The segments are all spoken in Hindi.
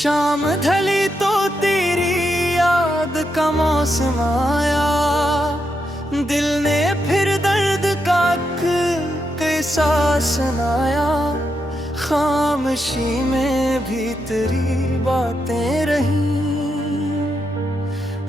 शाम ढली तो तेरी याद का मौसम आया, दिल ने फिर दर्द का किस्सा सुनाया। खामोशी में भी तेरी बातें रही,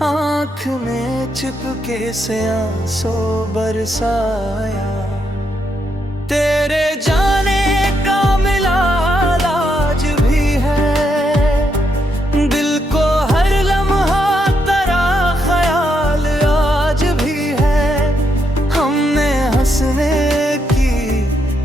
आँख में चिपके से आंसू बरसाया। तेरे जाने का मिला आज भी है, दिल को हर लम्हा तेरा ख्याल आज भी है। हमने हंसने की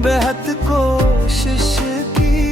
बेहद कोशिश की,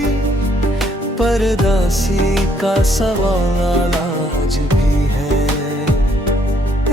परदासी का सवाल आज भी है।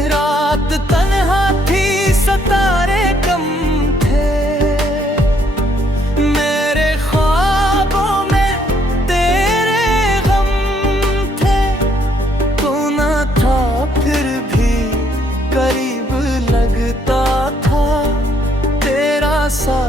रात तन्हा थी, सितारे कम थे, मेरे ख्वाबों में तेरे गम थे। तू ना था फिर भी करीब लगता था, तेरा सा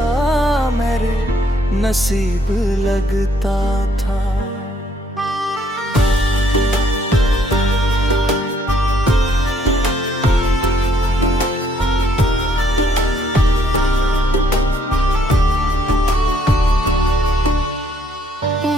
मेरे नसीब लगता था।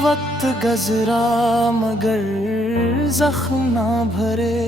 वक्त गजरा मगर जख्म ना भरे,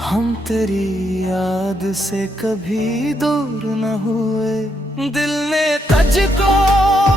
हम तेरी याद से कभी दूर न हुए। दिल ने तुझको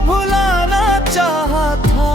भुलाना चाहा था,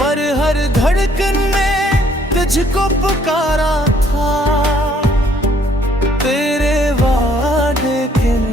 पर हर धड़कन में तुझको पुकारा था। तेरे वादे किन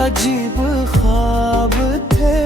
अजीब ख्वाब थे,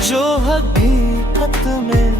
जो हकीकत में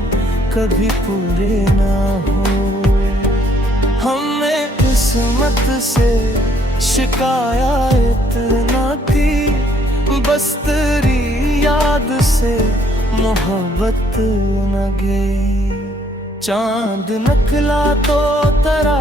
कभी पूरे ना हुए। हमने किस्मत से शिकायत न की, बस तेरी याद से मोहब्बत न गई। चांद निकला तो तेरा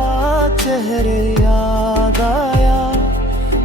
चेहरे याद आया,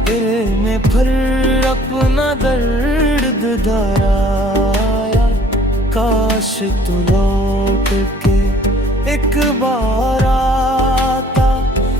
दिल में फिर अपना दर्द दोहराया। काश तू लौट के एक बार आता,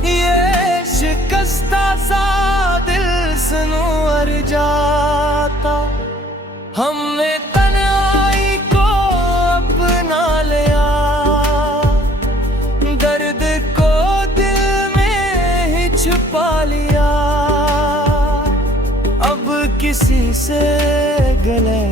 ये शिकस्ता सा दिल संवर जाता। हमने तन्हाई को अपना लिया, दर्द को दिल में ही छुपा लिया। अब किसी से गले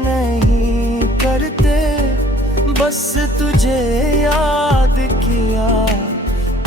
नहीं करते, बस तुझे याद किया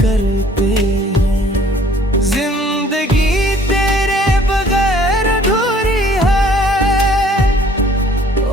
करते हैं। जिंदगी तेरे बगैर अधूरी है,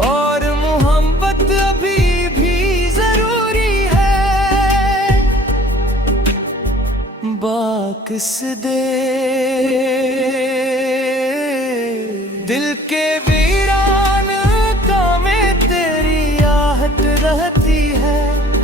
और मोहब्बत अभी भी जरूरी है। बाकिस दे दिल के वीरान में तेरी आहट रहती है।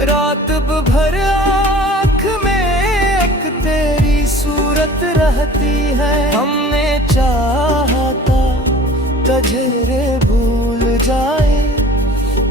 रात भर आँख में एक तेरी सूरत रहती है। हमने चाहा था तुझे भूल जाए,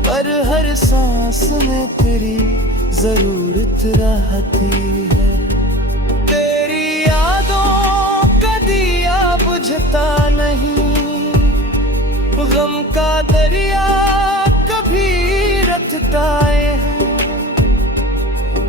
पर हर सांस में तेरी जरूरत रहती है। तेरी यादों का दिया बुझता नहीं, गम का दरिया कभी रखता है।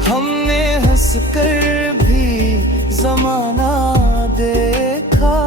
हमने हंस कर भी जमाना देखा,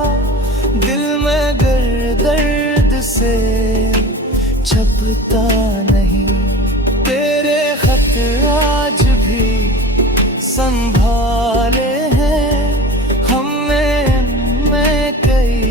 दिल में दर्द से छपता नहीं। तेरे खत आज भी संभाले हैं, हमने उनमें कई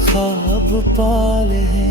ख्वाब पाले हैं।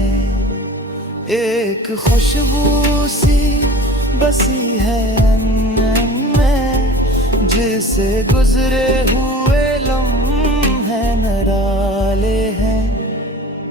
एक खुशबू सी बसी है अंगन में, जिसे गुजरे हुए लम्हे नराले हैं।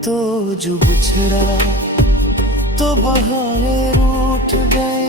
तो जो बिछड़ा तो बहारे रूठ गए,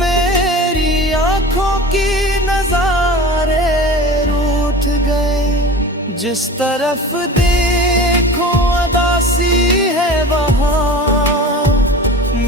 मेरी आंखों की नजारे रूठ गए। जिस तरफ देखो अदासी है वहाँ,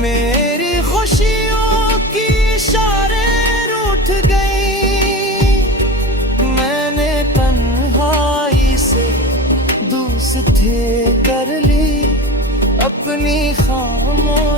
मेरी खुशी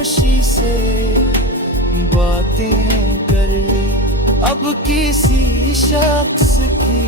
खामोशी से बातें कर ली। अब किसी शख्स की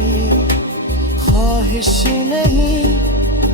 ख्वाहिश नहीं,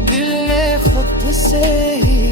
दिल ने खुद से ही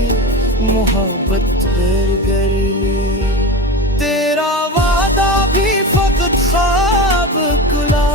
मोहब्बत कर ली। तेरा वादा भी फकत ख्वाब कुला,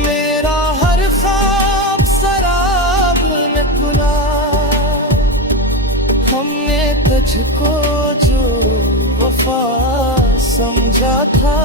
मेरा हर ख्वाब शराब में कुला। हमने तुझको जो वफा समझा था,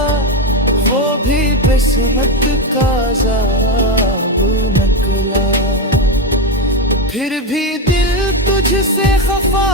वो भी किस्मत का अज़ाब निकला। फिर भी दिल तुझसे खफा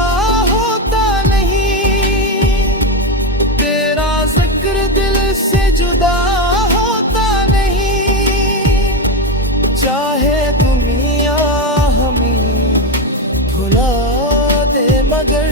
होता नहीं, तेरा जिक्र दिल से जुदा होता नहीं। चाहे दुनिया हमें भुला दे, मगर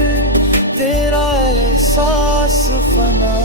तेरा एहसास फना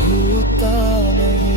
होता नहीं।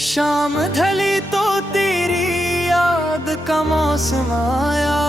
शाम ढली तो तेरी याद का मौसम आया,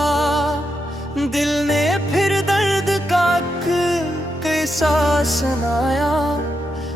दिल ने फिर दर्द का किस्सा सुनाया।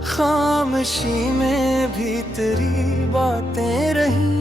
खामोशी में भी तेरी बातें रही,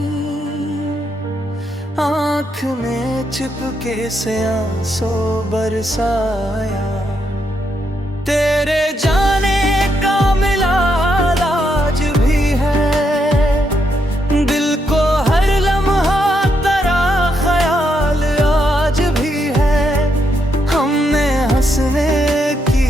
आँख में चुपके से आंसू बरसाया। तेरे जाने का मिला इलाज भी है, दिल को हर लम्हा तेरा ख्याल आज भी है। हमने हंसने की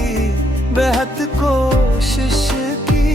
बेहद कोशिश की,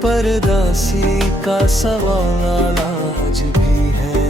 परदासी का सवाल आज भी है।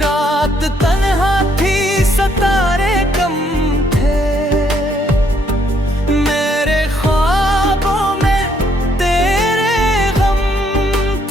रात तन्हा थी, सितारे कम थे, मेरे ख्वाबों में तेरे गम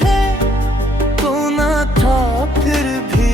थे। तू ना था फिर भी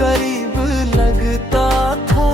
करीब लगता था,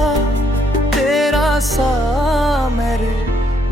तेरा सा मेरे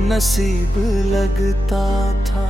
नसीब लगता था।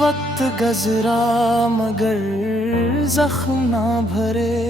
वक्त गजरा मगर जख्म ना भरे,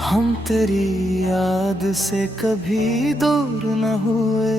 हम तेरी याद से कभी दूर न हुए।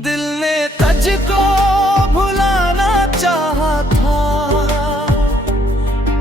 दिल ने तुझको भुलाना चाहा था,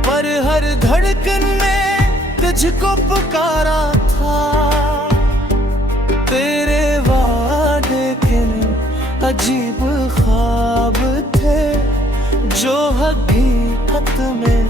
पर हर धड़कन में तुझको पुकारा था। तेरे वादे किन अजीब ख्वाब थे, जो हकीकत में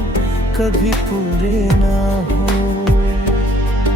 कभी पूरे ना हो।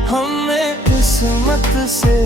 हमने किस्मत से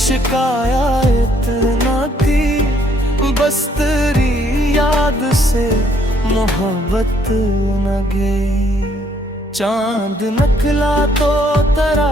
शिकायत न की, बस तेरी याद से मोहब्बत न गई। चांद निकला तो तेरा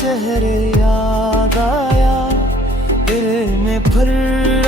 चेहरे याद आया, दिल में फिर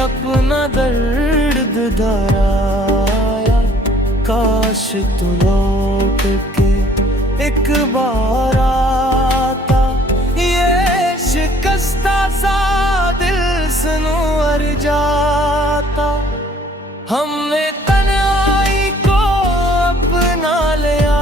अपना दर्द दोहराया। काश तू लौट के एक बार आता, ये शिकस्ता सा दिल संवर जाता। हमने तन्हाई को अपना लिया,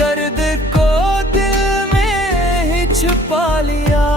दर्द को दिल में ही छुपा लिया।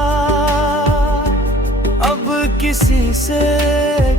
अब किसी से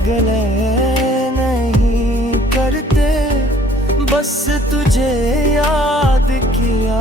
गले नहीं करते, बस तुझे याद किया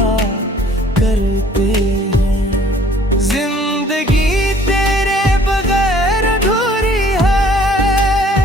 करते हैं। जिंदगी तेरे बगैर अधूरी है,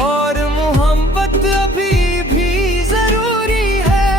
और मोहब्बत अभी भी जरूरी है।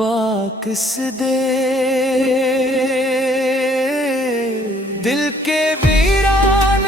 बाकिस दे वीरान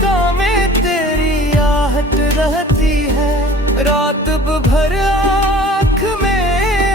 का में तेरी आहट रहती है, रात भर आँख में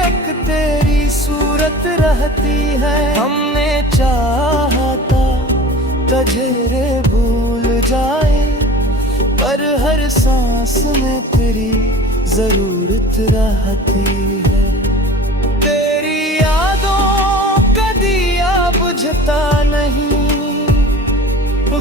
एक तेरी सूरत रहती है। हमने चाहा था तुझे भूल जाए, पर हर सांस में तेरी जरूरत रहती है। तेरी यादों का दिया बुझता नहीं,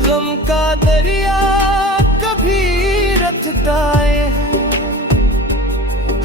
गम का दरिया कभी रटता है।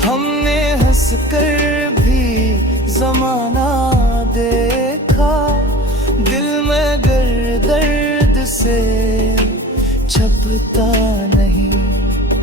हमने हंस कर भी जमाना देखा, दिल में दर्द से छपता नहीं।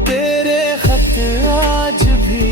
तेरे खत आज भी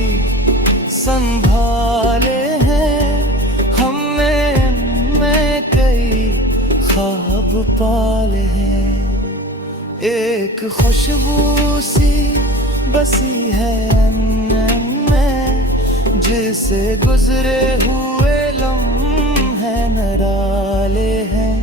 संभाले हैं, हमने में कई ख्वाब पाले हैं। एक खुशबू सी बसी है अंगन में, जिसे गुजरे हुए लम्हे नराले हैं।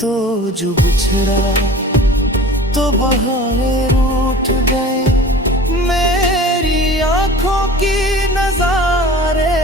तो जो बिछड़ा तो बहारें रूठ गए, मेरी आंखों की नजारे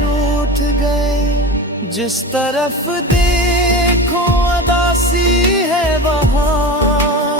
रूठ गए। जिस तरफ देखो अदासी है वहाँ,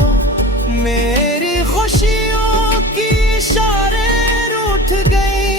मेरी खुशियों की इशारे रूठ गई।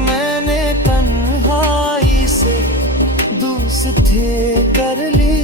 मैंने तन्हाई से दोस्ती कर ली,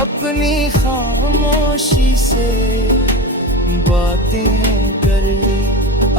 अपनी खामोशी से बातें कर ली।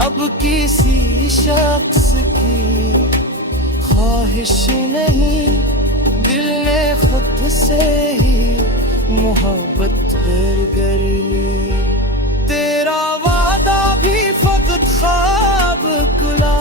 अब किसी शख्स की ख्वाहिश नहीं, दिल ने खुद से ही मोहब्बत कर ली। तेरा वादा भी फकत ख्वाब कुला,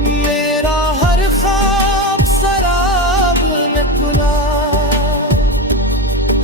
मेरा हर ख्वाब शराब में कुला।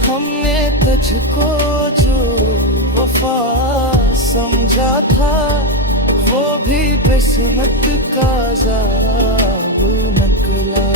हमने तुझको जो वफा समझा था, वो भी किस्मत का अज़ाब निकला।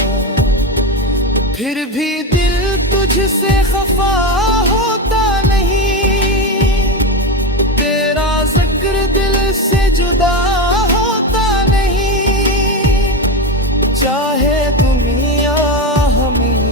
फिर भी दिल तुझसे खफा होता नहीं, तेरा जिक्र दिल से जुदा होता नहीं। चाहे दुनिया हमें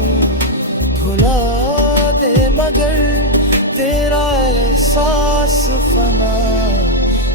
भुला दे, मगर तेरा एहसास फना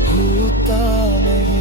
होता नहीं।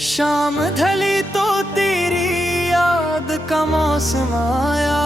शाम ढली तो तेरी याद का मौसम आया,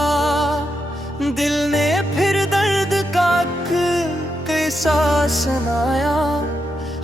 दिल ने फिर दर्द का किस्सा सुनाया।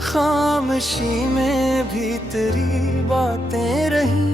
खामोशी में भी तेरी बातें रही,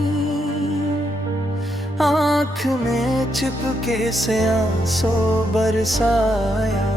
आँख में चुपके से आंसू बरसाया।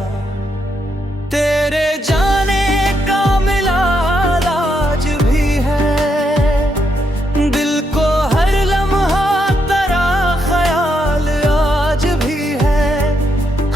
तेरे जाने का मिला आज भी है, दिल को हर लम्हा तेरा ख्याल आज भी है।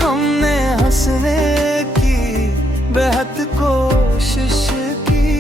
हमने हंसने की बेहद कोशिश की,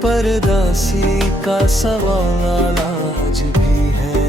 परदासी का सवाल आज भी है।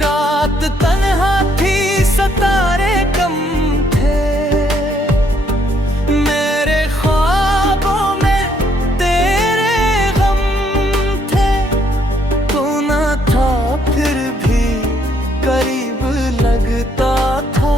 रात तन्हा थी, सितारे कम थे, मेरे ख्वाबों में तेरे गम थे। तू ना था फिर भी करीब लगता था,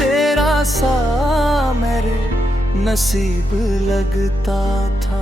तेरा सा मेरे नसीब लगता था।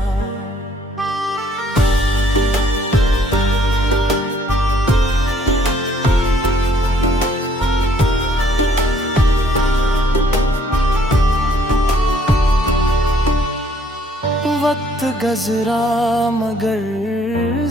वक्त गजरा मगर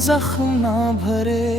जख्म ना भरे,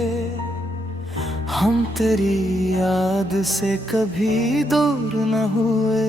हम तेरी याद से कभी दूर न हुए।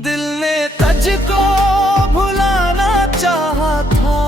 दिल ने तुझको भुलाना चाहा था,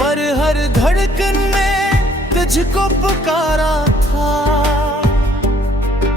पर हर धड़कन में तुझको पुकारा था।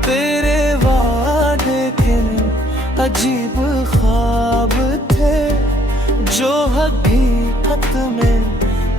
तेरे वादे किन अजीब ख्वाब थे, जो हकीकत में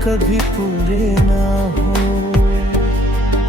कभी पूरे ना हुए।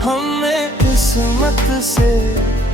हमने किस्मत से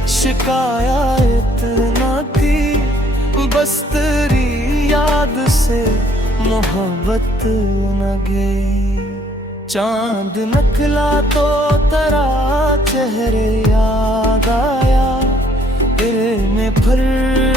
शिकायत न की, बस तेरी याद से मोहब्बत न गई। चांद निकला तो तेरा चेहरे याद आया, तेरे में फिर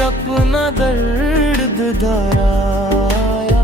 अपना दर्द दोहराया।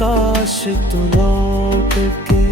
काश तू लौट के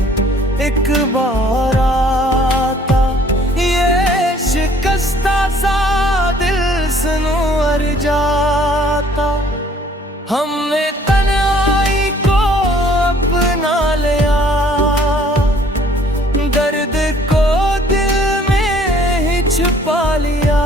एक बार आता, ये शिकस्ता सा दिल संवर जाता। हमने तन्हाई को अपना लिया, दर्द को दिल में ही छुपा लिया।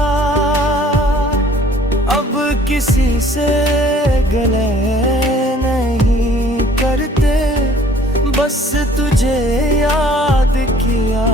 अब किसी से गले नहीं करते, बस तुझे याद किया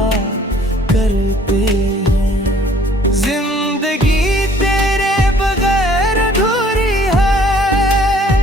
करते हैं। जिंदगी तेरे बगैर अधूरी है,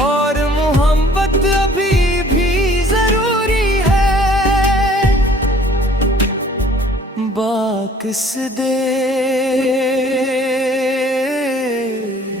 और मोहब्बत अभी भी जरूरी है। बाकिस दे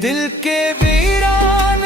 दिल के वीरान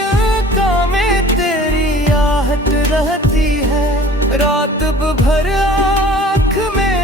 कामें तेरी आहट रहती है। रात भर आँख में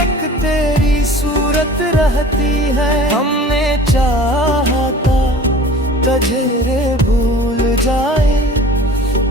एक तेरी सूरत रहती है। हमने चाहा था तुझे भूल जाए,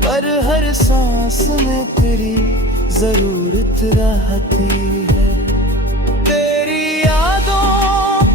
पर हर सांस में तेरी जरूरत रहती है। तेरी यादों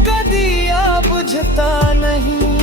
का दिया बुझता नहीं,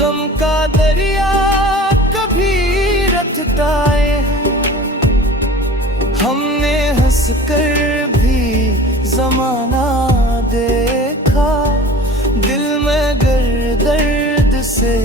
गम का दरिया कभी रखता है। हमने हंस कर भी जमाना देखा, दिल में गर दर्द से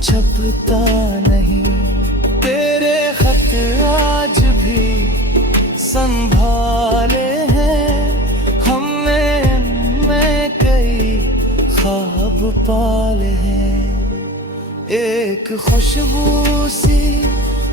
छपता नहीं। तेरे खत आज भी संभाले हैं, हमने उनमें कई ख्वाब पाले हैं। एक खुशबू सी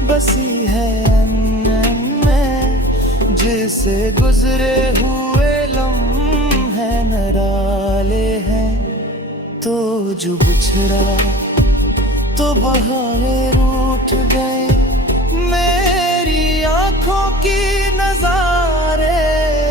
बसी है अंगन में, जिसे गुजरे हुए लम्हे नराले हैं। तो जो बिछड़ा तो बहारे रूठ गए, मेरी आंखों की नजारे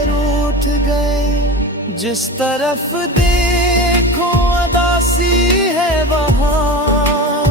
रूठ गए। जिस तरफ देखो अदासी है वहाँ,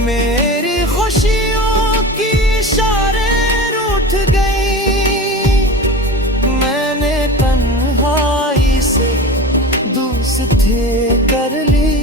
मेरी खुशियों की इशारे रूठ गई। मैंने तन्हाई से दोस्ती कर ली,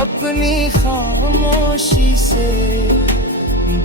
अपनी खामोशी से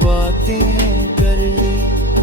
बातें कर ली।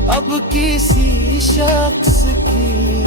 अब किसी शख्स की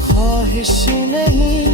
ख्वाहिश नहीं,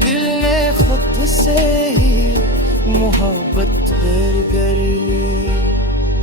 दिल ने खुद से ही मोहब्बत कर ली।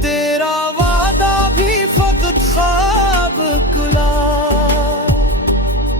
तेरा वादा भी फकत ख्वाब कुला,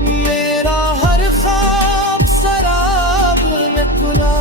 मेरा हर ख्वाब शराब में कुला।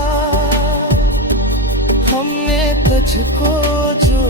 हमने तुझको जो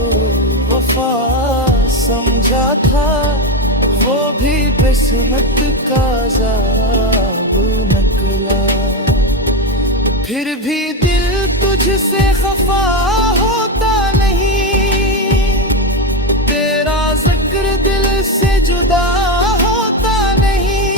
वफा समझा था, वो भी किस्मत का अज़ाब निकला। फिर भी दिल तुझसे खफा होता नहीं, तेरा जिक्र दिल से जुदा होता नहीं।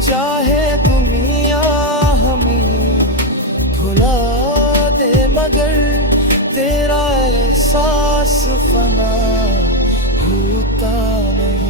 चाहे दुनिया हमें भुला दे, मगर तेरा एहसास फना होता नहीं।